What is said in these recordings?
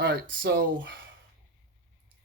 All right, so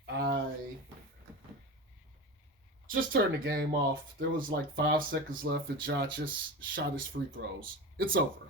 I just turned the game off. There was like 5 seconds left, and Ja just shot his free throws. It's over.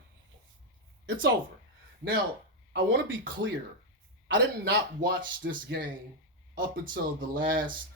It's over. Now, I want to be clear. I did not watch this game up until the last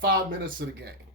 5 minutes of the game,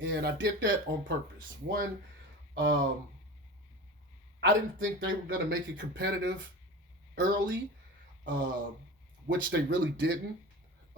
and I did that on purpose. One, um, I didn't think they were going to make it competitive early, uh, which they really didn't.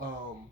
Um,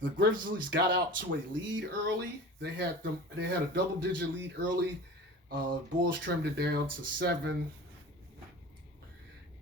the Grizzlies got out to a lead early. They had a double digit lead early. Bulls trimmed it down to 7,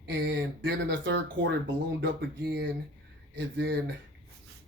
and then in the third quarter it ballooned up again, and then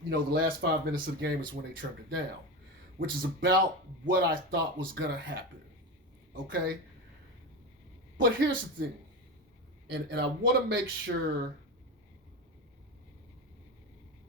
the last 5 minutes of the game is when they trimmed it down, which is about what I thought was gonna happen. Okay, but here's the thing, and I want to make sure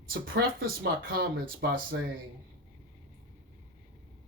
to preface my comments by saying,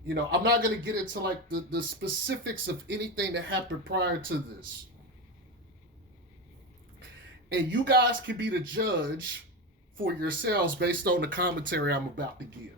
I'm not going to get into like the specifics of anything that happened prior to this. And you guys can be the judge for yourselves based on the commentary I'm about to give.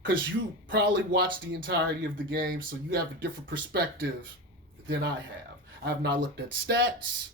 Because you probably watched the entirety of the game, so you have a different perspective than I have. I have not looked at stats.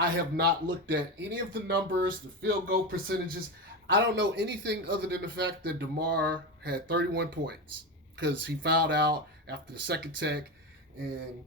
I have not looked at any of the numbers, the field goal percentages. I don't know anything other than the fact that DeMar had 31 points because he fouled out after the second tech, and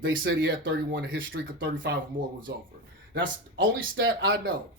they said he had 31 and his streak of 35 or more was over. That's the only stat I know.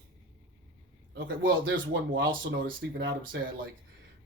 Okay, well, there's one more. I also know that Steven Adams had like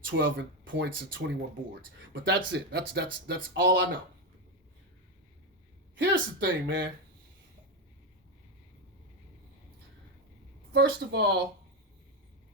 12 points and 21 boards. But that's it. That's all I know. Here's the thing, man. First of all,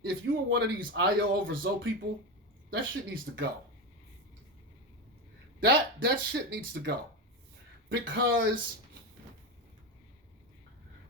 if you were one of these IO over Zoe people, that shit needs to go. That shit needs to go. Because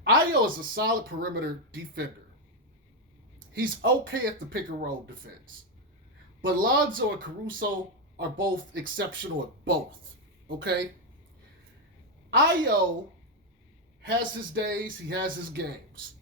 IO is a solid perimeter defender. He's okay at the pick and roll defense. But Lonzo and Caruso are both exceptional at both. Okay? IO has his days, he has his games.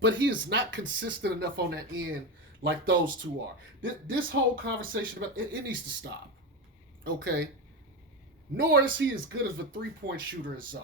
But he is not consistent enough on that end like those two are. This whole conversation about it needs to stop. Okay? Nor is he as good as a three-point shooter as Zoe.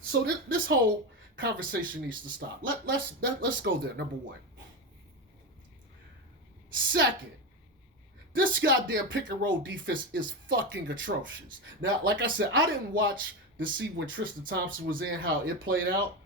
So this whole conversation needs to stop. Let's go there, number one. Second, this goddamn pick and roll defense is fucking atrocious. Now, like I said, I didn't watch to see when Tristan Thompson was in how it played out.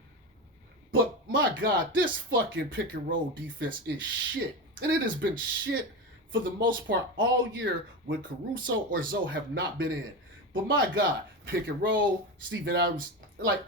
But my God, this fucking pick and roll defense is shit. And it has been shit for the most part all year when Caruso or Zoe have not been in. But my God, pick and roll, Steven Adams, like,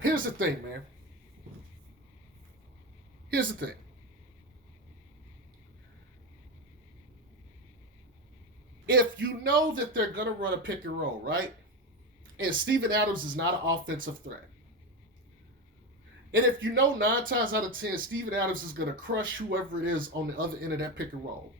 here's the thing, man. Here's the thing. If you know that they're going to run a pick and roll, right? And Steven Adams is not an offensive threat. And if you know 9 times out of 10, Steven Adams is going to crush whoever it is on the other end of that pick and roll,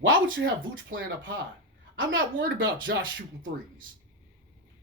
why would you have Vooch playing up high? I'm not worried about Josh shooting threes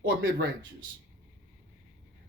or mid-ranges.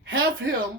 Have him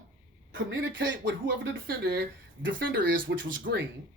communicate with whoever the defender is, which was Green,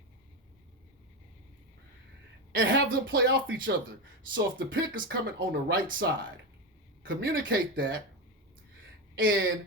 and have them play off each other. So if the pick is coming on the right side, communicate that, and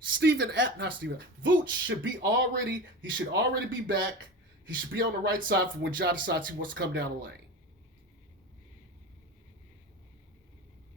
Vooch should already be back. He should be on the right side for when Ja decides he wants to come down the lane.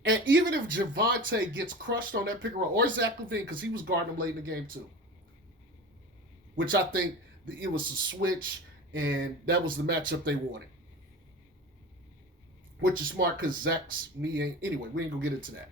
And even if Javante gets crushed on that pick and roll, or Zach LaVine, because he was guarding him late in the game too, which I think it was a switch, and that was the matchup they wanted. Which is smart because Zach's knee ain't. Anyway, we ain't gonna get into that.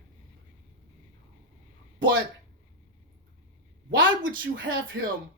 But why would you have him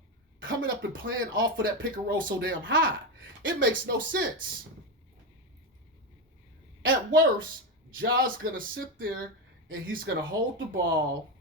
coming up and playing off of that pick and roll so damn high? It makes no sense. At worst, Ja's gonna sit there and he's gonna hold the ball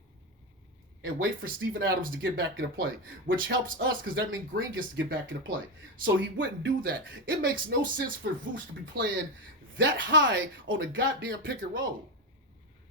and wait for Steven Adams to get back into play, which helps us because that means Green gets to get back into play. So he wouldn't do that. It makes no sense for Vooch to be playing that high on a goddamn pick and roll.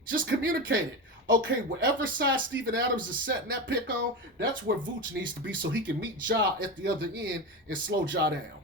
Just communicate it. Okay, wherever side Steven Adams is setting that pick on, that's where Vooch needs to be so he can meet Ja at the other end and slow Ja down.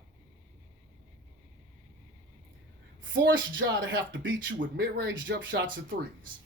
Force Ja to have to beat you with mid-range jump shots and threes.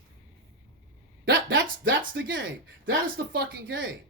That's the game. That is the fucking game.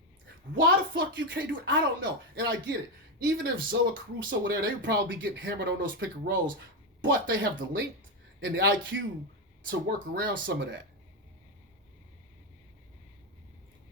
Why the fuck you can't do it? I don't know. And I get it. Even if Zoe Caruso were there, they would probably be getting hammered on those pick and rolls. But they have the length and the IQ to work around some of that.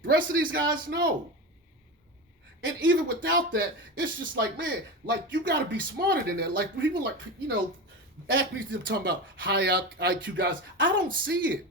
The rest of these guys, no. And even without that, it's just like, man, like you got to be smarter than that. Like people, like athletes talking about high IQ guys. I don't see it.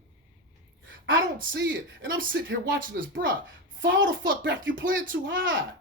I don't see it. And I'm sitting here watching this, bruh. Fall the fuck back. You playing too high.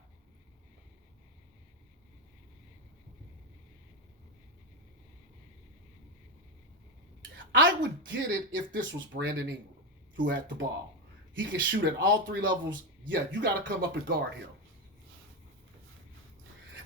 I would get it if this was Brandon Ingram who had the ball. He can shoot at all three levels. Yeah, you got to come up and guard him.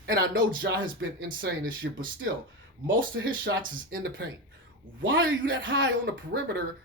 And I know Ja has been insane this year, but still, most of his shots is in the paint. Why are you that high on the perimeter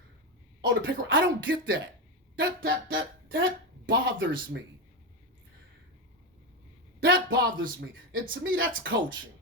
on the pick? I don't get that. That bothers me. That bothers me. And to me, that's coaching.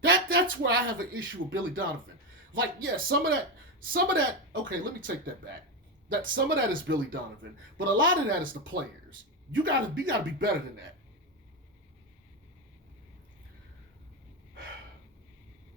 That's where I have an issue with Billy Donovan. Like, yeah, some of that, okay, let me take that back. That some of that is Billy Donovan, but a lot of that is the players. You gotta be better than that.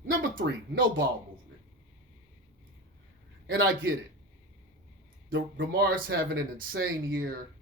Number 3, no ball movement. And I get it. DeMar's having an insane year.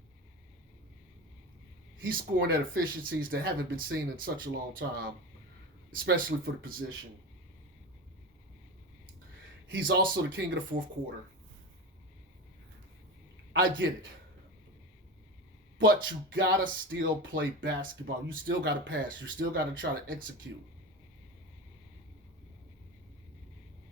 He's scoring at efficiencies that haven't been seen in such a long time, especially for the position. He's also the king of the fourth quarter. I get it. But you gotta still play basketball. You still gotta pass. You still gotta try to execute.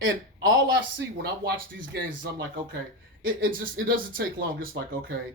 And all I see when I watch these games is I'm like, okay, it doesn't take long. It's like, okay,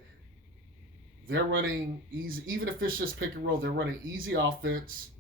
they're running easy, even if it's just pick and roll, they're running easy offense.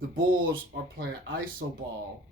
The Bulls are playing ISO ball,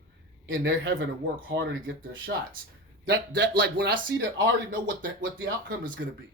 and they're having to work harder to get their shots. That like when I see that, I already know what the outcome is going to be,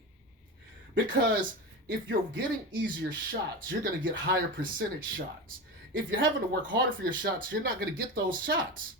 because if you're getting easier shots, you're going to get higher percentage shots. If you're having to work harder for your shots, you're not going to get those shots.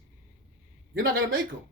You're not going to make them.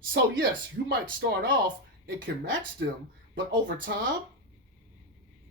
So yes, you might start off and can match them, but over time,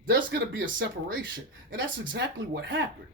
there's going to be a separation, and that's exactly what happened.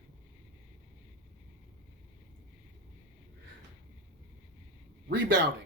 Rebounding.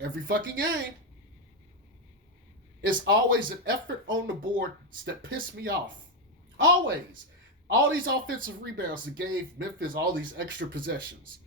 Every fucking game, it's always an effort on the board that pissed me off. Always. All these offensive rebounds that gave Memphis all these extra possessions.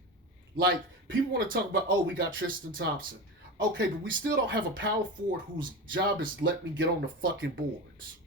Like, people want to talk about, oh, we got Tristan Thompson. Okay, but we still don't have a power forward whose job is let me get on the fucking boards.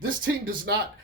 This team does not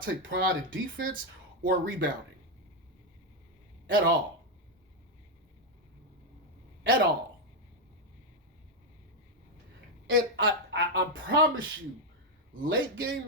take pride in defense or rebounding. At all. At all. And I promise you, late game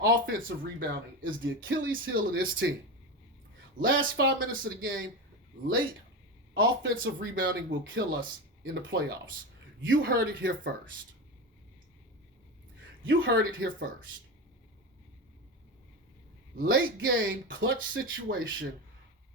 offensive rebounding is the Achilles heel of this team. Last 5 minutes of the game, late offensive rebounding will kill us in the playoffs. You heard it here first. You heard it here first. Late game, clutch situation,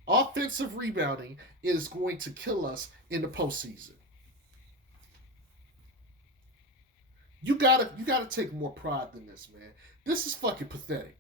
offensive rebounding is going to kill us in the postseason. You gotta take more pride than this, man. This is fucking pathetic.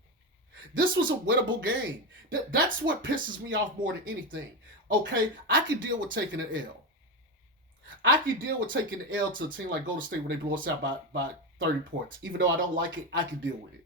This was a winnable game. That's what pisses me off more than anything. Okay, I could deal with taking an L. I could deal with taking an L to a team like Golden State when they blow us out by 30 points. Even though I don't like it, I can deal with it.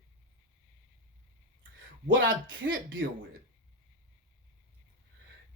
What I can't deal with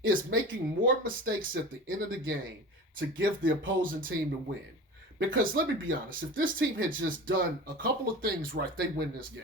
is making more mistakes at the end of the game to give the opposing team the win. Because let me be honest, if this team had just done a couple of things right, they win this game.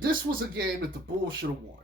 This was a game that the Bulls should have won.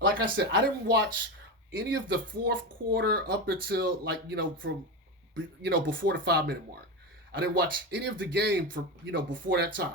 Like I said, I didn't watch any of the fourth quarter up until from before the 5 minute mark. I didn't watch any of the game for before that time.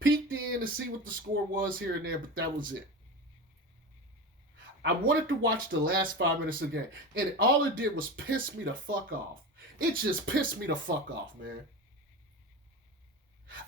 Peeked in to see what the score was here and there, but that was it. I wanted to watch the last 5 minutes of the game, and all it did was piss me the fuck off. It just pissed me the fuck off, man.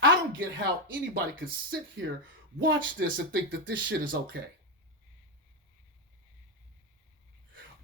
I don't get how anybody could sit here, watch this, and think that this shit is okay.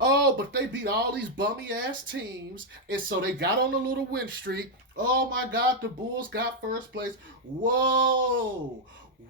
Oh, but they beat all these bummy ass teams, and so they got on a little win streak. Oh my God, the Bulls got first place. Whoa,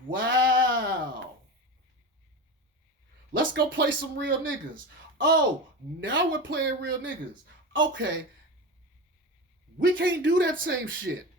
wow. Let's go play some real niggas. Oh, now we're playing real niggas. Okay, we can't do that same shit.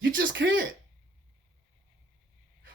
You just can't.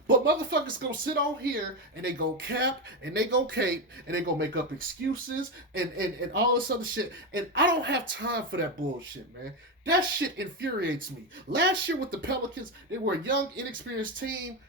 But motherfuckers gonna sit on here and they go cap and they go cape and they gonna make up excuses and all this other shit. And I don't have time for that bullshit, man. That shit infuriates me. Last year with the Pelicans, they were a young, inexperienced team,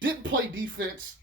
didn't play defense.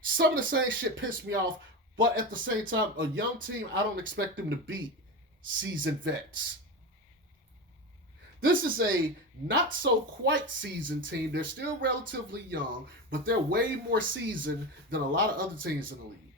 Some of the same shit pissed me off, but at the same time, a young team, I don't expect them to beat seasoned vets. This is a not so quite seasoned team. They're still relatively young, but they're way more seasoned than a lot of other teams in the league.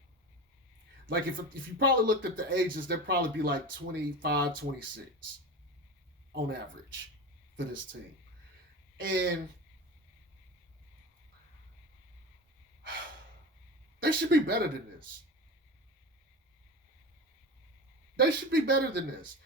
Like if you probably looked at the ages, they'd probably be like 25, 26 on average for this team. And they should be better than this. They should be better than this.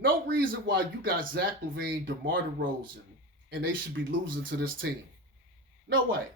No reason why you got Zach LaVine, DeMar DeRozan, and they should be losing to this team. No way.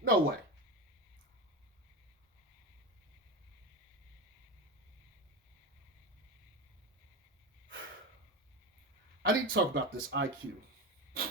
No way. I need to talk about this IQ. I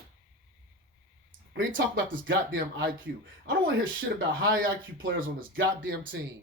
need to talk about this goddamn IQ. I don't want to hear shit about high IQ players on this goddamn team.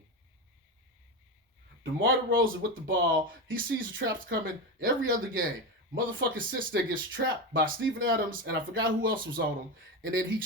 DeMar DeRozan with the ball. He sees the traps coming every other game. Motherfucker sits there, gets trapped by Steven Adams, and I forgot who else was on him. And then he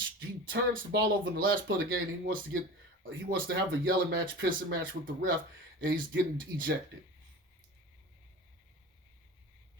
turns the ball over in the last play of the game. He wants to have a yelling match, pissing match with the ref, and he's getting ejected.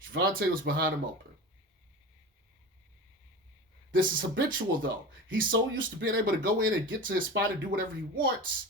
Javante was behind him open. This is habitual though. He's so used to being able to go in and get to his spot and do whatever he wants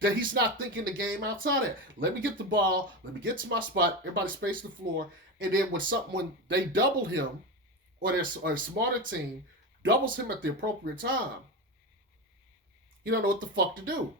that he's not thinking the game outside it. Let me get the ball. Let me get to my spot. Everybody space the floor. And then when they double him, or a smarter team doubles him at the appropriate time, you don't know what the fuck to do.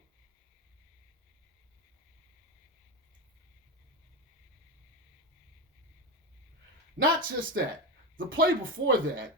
Not just that. The play before that,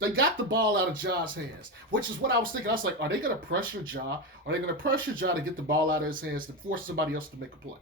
they got the ball out of Ja's hands, which is what I was thinking. I was like, are they going to pressure Ja? Are they going to pressure Ja to get the ball out of his hands and force somebody else to make a play?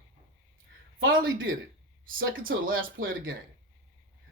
Finally did it. Second to the last play of the game.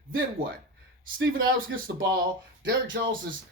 Then what? Steven Adams gets the ball. Derrick Jones is,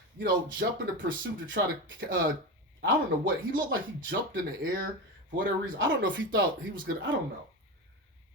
jumping in pursuit to try to, I don't know what. He looked like he jumped in the air for whatever reason. I don't know if he thought he was going to, I don't know.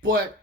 But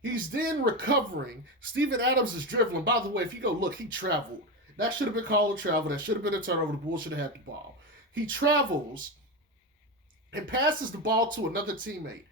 he's then recovering. Steven Adams is dribbling. By the way, if you go look, he traveled. That should have been called a travel. That should have been a turnover. The Bulls should have had the ball. He travels and passes the ball to another teammate.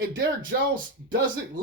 And Derrick Jones doesn't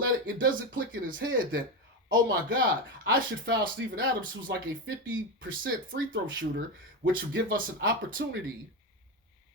click in his head that, oh my God, I should foul Steven Adams, who's like a 50% free throw shooter, which will give us an opportunity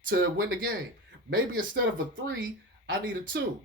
to win the game. Maybe instead of a 3, I need a 2.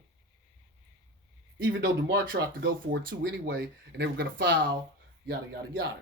Even though DeMar tried to go for a 2 anyway, and they were going to foul, yada, yada, yada.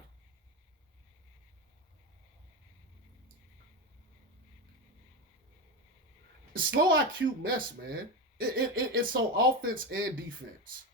It's slow IQ mess, man. It's on offense and defense.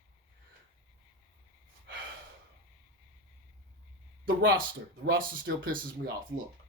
The roster still pisses me off. Look,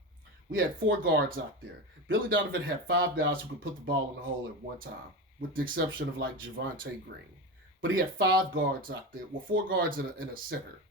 we had 4 guards out there. Billy Donovan had 5 guys who could put the ball in the hole at one time, with the exception of like Javonte Green. But he had 5 guards out there. Well, 4 guards and a center.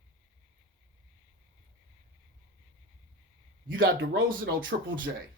You got DeRozan on Triple J.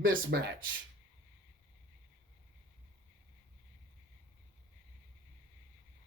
Mismatch.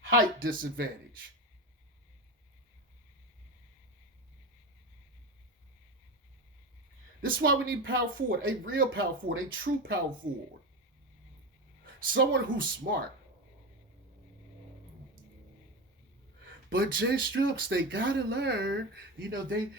Height disadvantage. This is why we need power forward, a real power forward, a true power forward. Someone who's smart. But Jay Strooks, they gotta learn. You know, they're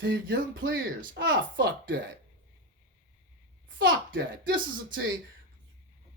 young players. Ah, fuck that. Fuck that. This is a team.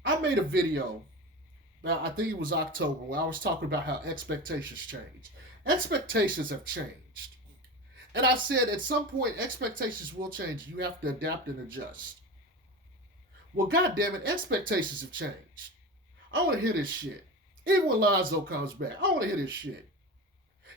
I made a video. Now I think it was October where I was talking about how expectations change. Expectations have changed. And I said at some point expectations will change. You have to adapt and adjust. Well, goddamn it, expectations have changed. I want to hear this shit. Even when Lonzo comes back, I want to hear this shit.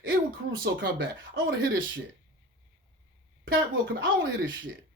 Even when Caruso come back, I want to hear this shit. Pat will come. I want to hear this shit.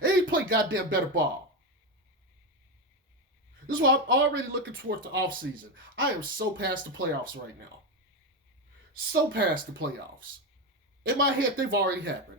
And he play goddamn better ball. This is why I'm already looking towards the offseason. I am so past the playoffs right now. So past the playoffs. In my head, they've already happened.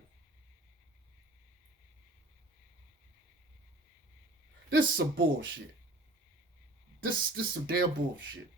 This is some bullshit. This is some damn bullshit.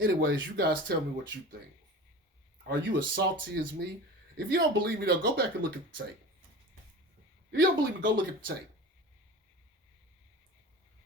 Anyways, you guys tell me what you think. Are you as salty as me? If you don't believe me, though, go back and look at the tape. If you don't believe me, go look at the tape.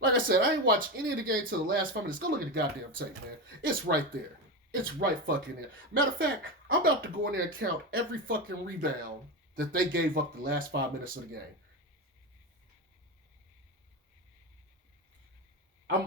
Like I said, I ain't watched any of the game till the last 5 minutes. Go look at the goddamn tape, man. It's right there. It's right fucking there. Matter of fact, I'm about to go in there and count every fucking rebound that they gave up the last 5 minutes of the game.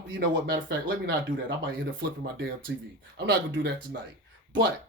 You know what? Matter of fact, let me not do that. I might end up flipping my damn TV. I'm not gonna do that tonight. But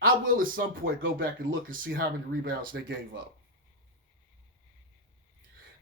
I will at some point go back and look and see how many rebounds they gave up.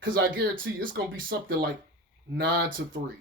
Because I guarantee you, it's gonna be something like 9-3,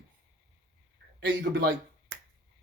and you're gonna be like,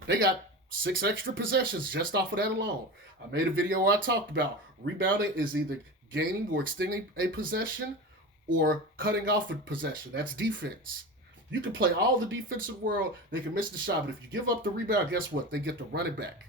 they got 6 extra possessions just off of that alone. I made a video where I talked about rebounding is either gaining or extending a possession or cutting off a possession. That's defense. You can play all the defensive world, they can miss the shot, but if you give up the rebound, guess what? They get to run it back,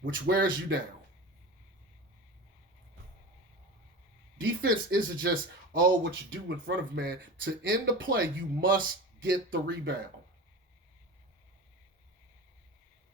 which wears you down. Defense isn't just, oh, what you do in front of man. To end the play, you must get the rebound.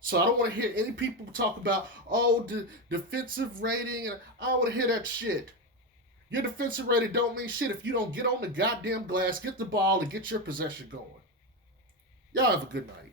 So I don't want to hear any people talk about, oh, the defensive rating. And I don't want to hear that shit. Your defensive rating don't mean shit if you don't get on the goddamn glass, get the ball, and get your possession going. Y'all have a good night.